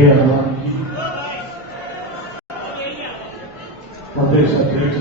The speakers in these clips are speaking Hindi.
श्रद्धेय अडवाणी जी, प्रदेश अध्यक्ष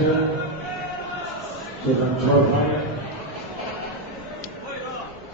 श्री रणछोड़ भाई,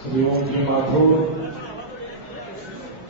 श्री ओम जी माथुर,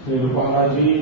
श्री रूपाला जी,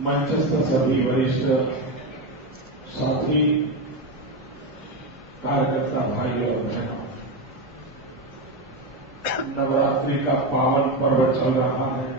मंचस्थ सभी वरिष्ठ साथी, कार्यकर्ता भाई और बहनों, नवरात्रि का पावन पर्व चल रहा है।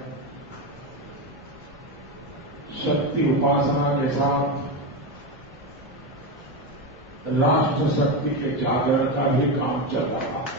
शक्ति उपासना के साथ राष्ट्र शक्ति के जागरण का भी काम चल रहा है।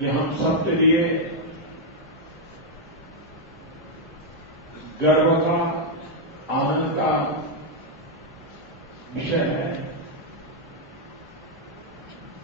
ये हम सबके लिए गर्व का, आनंद का विषय है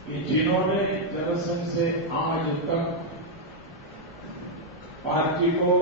कि जिन्होंने जनसंघ से आज तक पार्टी को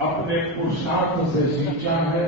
अपने पुरुषार्थ से सींचा है,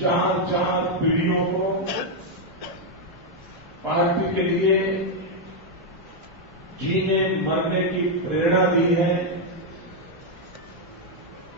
4 पीढ़ियों को पार्टी के लिए जीने मरने की प्रेरणा दी है,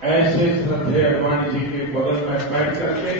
ऐसे श्रद्धेय अडवाणी जी के बगल में बैठ करके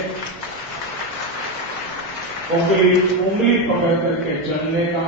उंगली पकड़ करके चलने का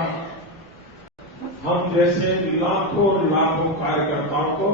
हम जैसे लाखों कार्यकर्ताओं को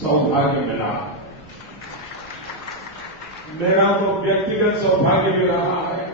सौभाग्य मिला। मेरा तो व्यक्तिगत सौभाग्य भी रहा है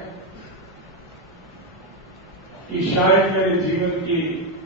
कि शायद मेरे जीवन की,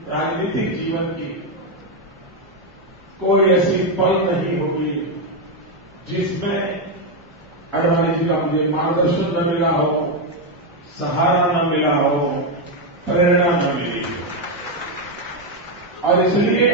राजनीतिक जीवन की कोई ऐसी पल नहीं होगी जिसमें अडवाणी जी का मुझे मार्गदर्शन न मिला हो, सहारा न मिला हो, प्रेरणा न मिली हो। और इसलिए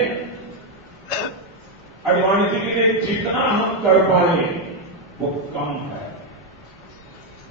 अडवाणी जी के लिए जितना हम कर पाए वो कम है।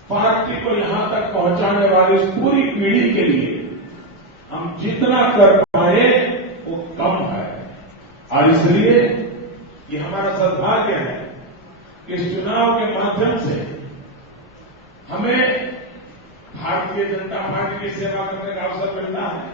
पार्टी को यहां तक पहुंचाने वाली इस पूरी पीढ़ी के लिए हम जितना कर पाए वो कम है। और इसलिए ये हमारा सद्भाग्य है कि इस चुनाव के माध्यम से हमें भारतीय जनता पार्टी की सेवा करने का अवसर मिलता है,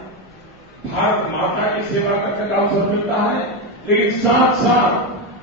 भारत माता की सेवा करने का अवसर मिलता है, लेकिन साथ साथ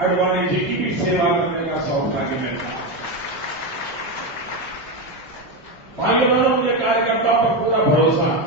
अडवाणी जी की भी सेवा करने का सौभाग्य मिलता है। भाइयों बहनों, मुझे कार्यकर्ताओं पर पूरा भरोसा है।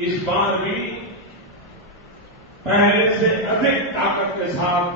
इस बार भी पहले से अधिक ताकत के साथ,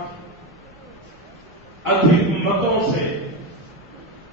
अधिक मतों से,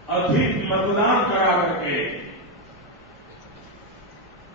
अधिक मतदान करा करके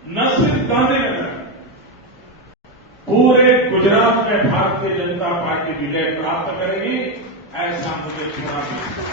न सिर्फ गांधीनगर, पूरे गुजरात में भारतीय जनता पार्टी विजय प्राप्त करेगी, ऐसा मुझे पूरा विश्वास है।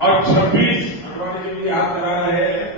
और 26 अडवाणी जी याद करा रहे हैं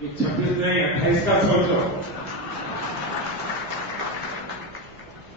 कि 26 नहीं 28 का सोचो।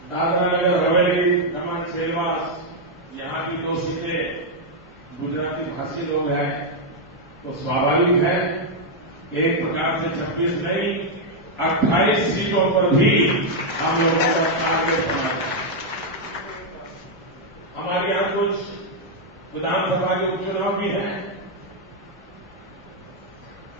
दादरा नगर हवेली, दमन, सेलवास, यहां की 2 सीटें गुजराती भाषी लोग हैं, तो स्वाभाविक है एक प्रकार से 26 नहीं 28 सीटों पर भी हम लोगों का टारगेट बना है। हमारे यहां कुछ विधानसभा के उपचुनाव भी हैं।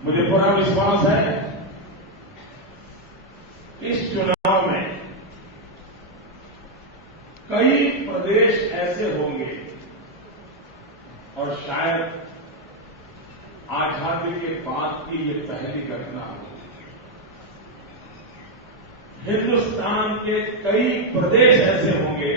मुझे पूरा विश्वास है इस चुनाव में कई प्रदेश ऐसे होंगे और शायद आजादी के बाद की ये पहली घटना होगी। हिंदुस्तान के कई प्रदेश ऐसे होंगे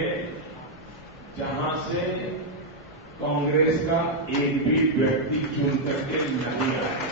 जहां से कांग्रेस का एक भी व्यक्ति चुन करके नहीं आया।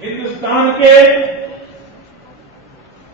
हिंदुस्तान के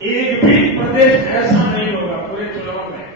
एक भी प्रदेश ऐसा नहीं होगा पूरे चुनाव में,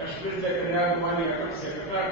कश्मीर से कन्याकुमारी, अटक से कटक,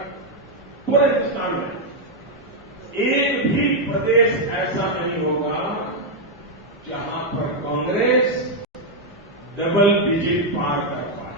पूरे हिंदुस्तान में एक भी प्रदेश ऐसा नहीं होगा जहां पर कांग्रेस डबल डिजिट पार कर पाए।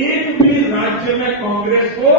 एक भी राज्य में कांग्रेस को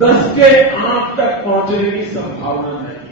10 के आंक तक पहुंचने की संभावना नहीं है।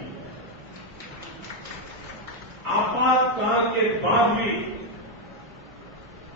आपात के बाद भी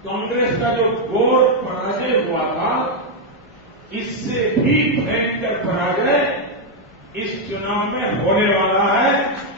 कांग्रेस का जो घोर पराजय हुआ था, इससे भी भयंकर पराजय इस चुनाव में होने वाला है।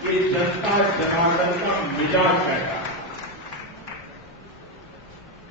ये जनता जनार्दन का मिजाज कहता है।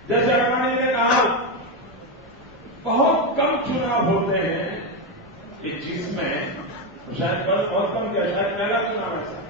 जैसे अडवाणी ने कहा, बहुत कम चुनाव होते हैं कि जिसमें, शायद बहुत कम क्या, शायद पहला चुनाव ऐसा है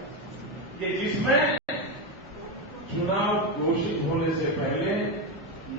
कि जिसमें चुनाव घोषित होने से पहले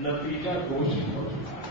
नतीजा घोषित हो चुका है।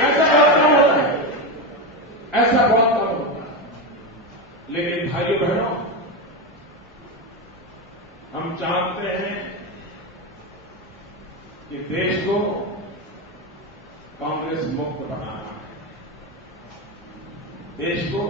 ऐसा बहुत कम होता है, ऐसा बहुत कम होता है। लेकिन भाइयों बहनों, हम चाहते हैं कि देश को कांग्रेस मुक्त बनाना है, देश को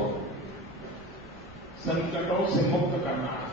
संकटों से मुक्त करना है,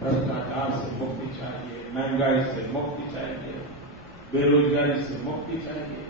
भ्रष्टाचार से मुक्ति चाहिए, महंगाई से मुक्ति चाहिए, बेरोजगारी से मुक्ति चाहिए।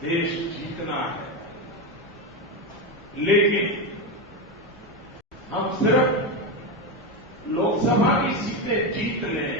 देश जीतना है, लेकिन हम सिर्फ लोकसभा की सीटें जीत लें,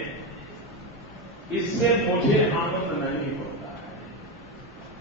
इससे मुझे आनंद नहीं होता है,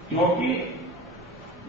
क्योंकि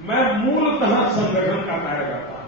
मैं मूलतः संगठन का कार्य करता हूं।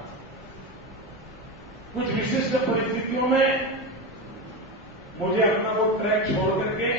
कुछ विशिष्ट परिस्थितियों में मुझे अपना वो ट्रैक छोड़ करके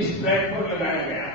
इस ट्रैक पर लगाया गया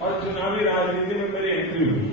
और चुनावी राजनीति में मेरी एंट्री हुई,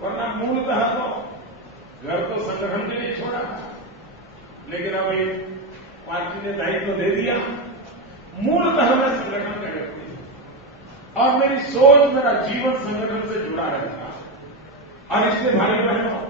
वरना मूलतः तो घर तो संगठन के लिए छोड़ा था, लेकिन अब एक पार्टी ने दायित्व दे दिया। मूलतः मैं संगठन का व्यक्ति हूं और मेरी सोच, मेरा जीवन संगठन से जुड़ा रहता है। और इससे भाई बहनों,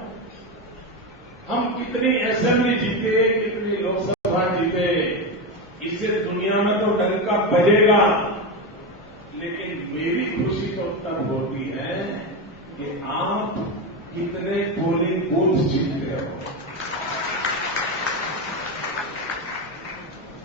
हम कितनी असेंबली जीते, कितनी लोकसभा जीते, इससे दुनिया में तो डंका बजेगा, लेकिन मेरी खुशी तो तब होती है कि आप कितने पोलिंग बूथ जीतते हो।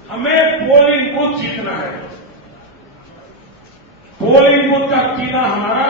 हमें पोलिंग बूथ जीतना है। पोलिंग बूथ का जीना हमारा,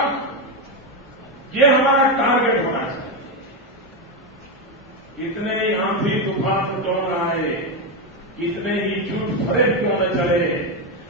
ये हमारा टारगेट होना चाहिए। कितने ही आंधी तूफान क्यों न आए, कितने ही झूठ फरेब क्यों न चले,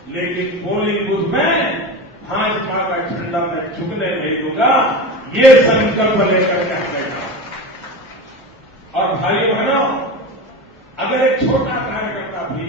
लेकिन पोलिंग बूथ में भाजपा का झंडा मैं झुकने नहीं दूंगा, ये संकल्प लेकर के बैठा। और भाइयों बहनों, अगर एक छोटा कार्यकर्ता भी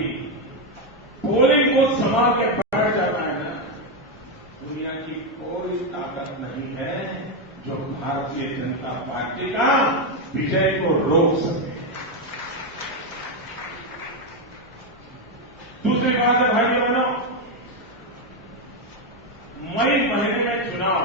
पोलिंग बूथ संभाल के बैठ जाता है ना, दुनिया की कोई ताकत नहीं है जो भारतीय जनता पार्टी का विजय को रोक सके। दूसरी बात है भाइयों बहनों, मई महीने में चुनाव,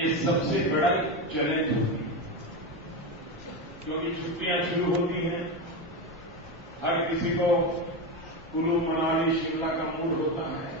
ये सबसे बड़ा चैलेंज होती है, क्योंकि छुट्टियां शुरू होती हैं। हर किसी को कुल्लू मनाली शिमला का मूड होता है।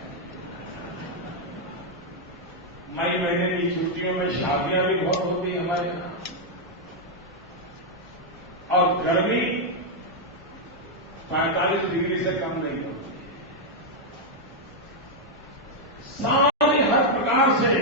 मई महीने की छुट्टियों में शादियां भी बहुत होती है हमारे यहां, और गर्मी 45 डिग्री से कम नहीं होती। सारी हर प्रकार से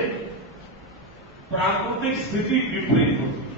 प्राकृतिक स्थिति विपरीत होती है,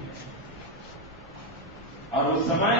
और उस समय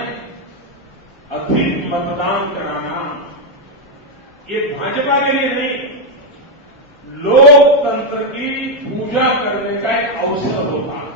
अधिक मतदान कराना, ये भाजपा के लिए नहीं, लोकतंत्र की पूजा करने का एक अवसर होता है।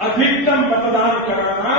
अधिकतम मतदान कराना,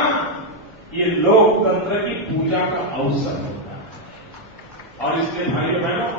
ये लोकतंत्र की पूजा का अवसर होता है। और इसलिए भाइयों बहनों,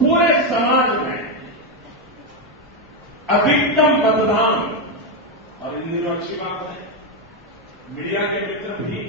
पूरे समाज में अधिकतम मतदान, और इन दिनों अच्छी बात है, मीडिया के मित्र भी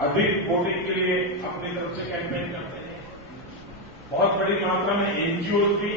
अधिक वोटिंग के लिए अपनी तरफ से कैंपेन करते हैं। बहुत बड़ी मात्रा में एनजीओ भी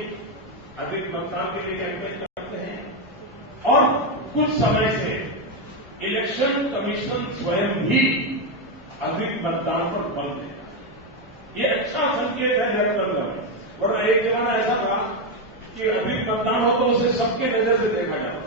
अधिक मतदान के लिए कैंपेन करते हैं, और कुछ समय से इलेक्शन कमीशन स्वयं भी अधिक मतदान पर बल देता है। ये अच्छा संकेत है जनतंत्र में। वरना एक जमाना ऐसा था कि अधिक मतदान हो तो उसे सबके नजर से देखा जाता।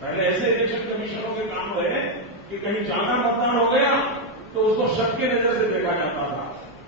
पहले ऐसे इलेक्शन कमीशनों के काम रहे कि कहीं ज्यादा मतदान हो गया तो उसको सबके नजर से देखा जाता था।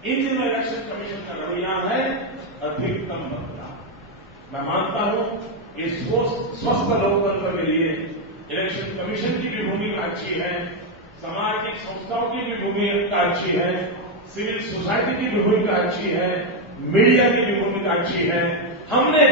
इन दिनों इलेक्शन कमीशन का रवैया है अधिकतम मतदान। मैं मानता हूं इस स्वस्थ लोकतंत्र के लिए इलेक्शन कमीशन की भी भूमिका अच्छी है, सामाजिक संस्थाओं की भी भूमिका अच्छी है, सिविल सोसाइटी की भी भूमिका अच्छी है, मीडिया की भी भूमिका अच्छी है। हमने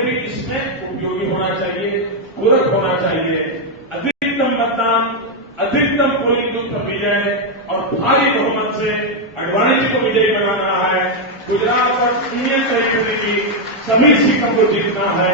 भी इसमें उपयोगी होना चाहिए, पूरक होना चाहिए। अधिकतम मतदान, अधिकतम पोलिंग बूथ पर विजय और भारी बहुमत से आडवाणी जी को विजयी बनाना है। गुजरात और यूनियन टेरिटरी की सभी सीटों को जीतना है,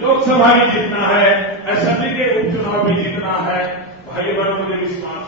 लोकसभा भी जीतना है, असेंबली के उपचुनाव भी जीतना है। भाइयों बहनों, मुझे विश्वास,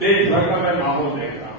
देश भर का मैं माहौल देख रहा हूं।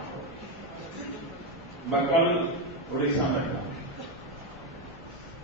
मैं कल उड़ीसा में था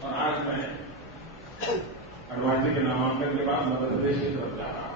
और आज मैं आडवाणी जी के नामांकन के बाद मध्य प्रदेश की तरफ जा रहा हूं।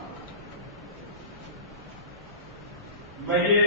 मैं ये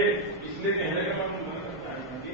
इसलिए कहने का मन करता है कि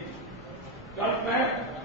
कल मैं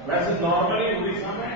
वैसे नॉर्मली उड़ीसा में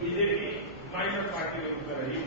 बीजेपी माइनर पार्टी के रूप में रही,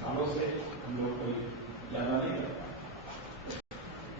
सालों से हम लोग कोई ज्यादा नहीं करता।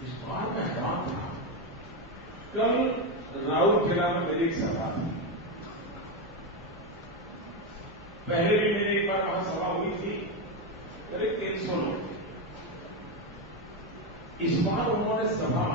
इस बार मैं हैरान था। कल राउरकेला में मेरी एक सभा थी। पहले भी मेरी एक बार वहां सभा हुई थी, करीब 300 लोग। इस बार उन्होंने सभा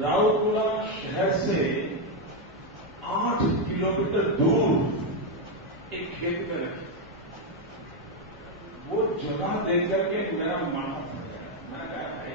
राउरकेला शहर से 8 किलोमीटर दूर एक खेत में रखी। वो जगह देख करके मेरा माथा फट गया। मैंने कहा भाई,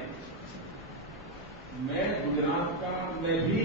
मैं गुजरात का मैं भी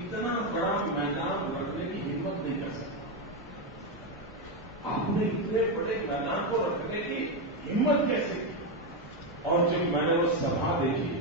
इतना बड़ा मैदान रखने की हिम्मत नहीं कर सकता। आपने इतने बड़े मैदान को रखने की हिम्मत कैसे की? और जब मैंने वो सभा देखी,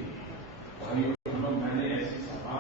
भाइयों बहनों, मैंने ऐसी सभा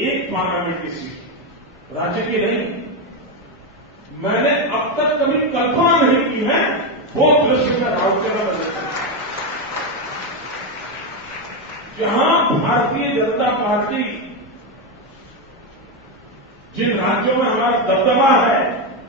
एक पार्लियामेंट की सीट, राज्य की नहीं, मैंने अब तक कभी कल्पना नहीं की है। वो दृश्य में राउरकेला में देखा, जहां भारतीय जनता पार्टी जिन राज्यों में हमारा दबदबा है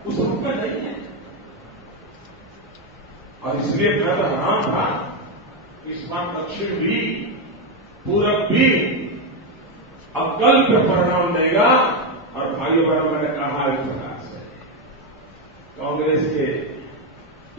उस रूप में नहीं है। और इसलिए मैं तो हैरान था, इस बार दक्षिण भी पूरब भी अकल पे परिणाम देगा। और भाइयों बहनों, मैंने कहा इस प्रकार से कांग्रेस के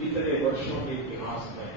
इतने वर्षों के इतिहास में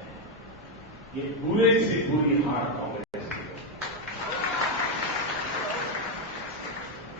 ये बुरे से बुरी हार कांग्रेस की।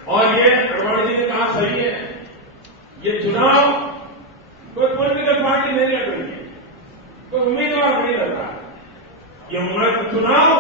और ये आडवाणी जी ने कहा सही है, ये चुनाव कोई पॉलिटिकल पार्टी नहीं लड़ रही है, कोई उम्मीदवार नहीं लड़ रहा है। ये चुनाव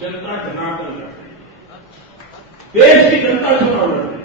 जनता जनार्दन लड़ रही है, देश की जनता चुनाव लड़ रही है।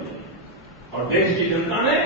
और देश की जनता ने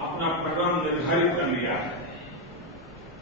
अपना परिणाम निर्धारित कर लिया है।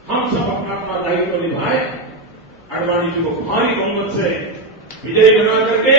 हम सब अपना अपना दायित्व निभाएं, आडवाणी जी को भारी बहुमत से विजयी बना करके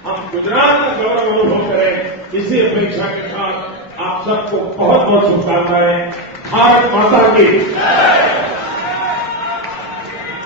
हम गुजरात का गौरव अनुभव करें। इसी अपेक्षा के साथ आप सबको बहुत बहुत शुभकामनाएं। भारत माता की,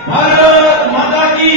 भारत माता की,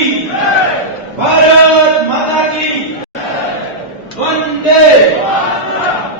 भारत माता की, वंदे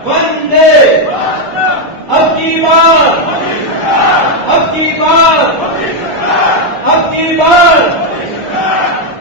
वंदे। अब की बार, अब की बार, अब की बार,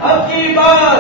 अब की बार।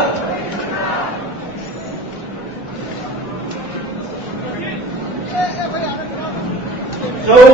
સૌ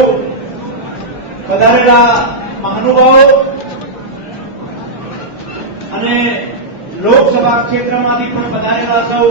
પધારેલા મહાનુભાવો અને લોકસભા ક્ષેત્રમાંથી પણ પધારેલા સૌ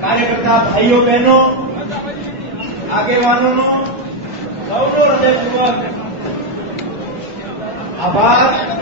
કાર્યકર્તા ભાઈઓ બહેનો, આગેવાનોનો સૌનો હૃદયપૂર્વક આભાર.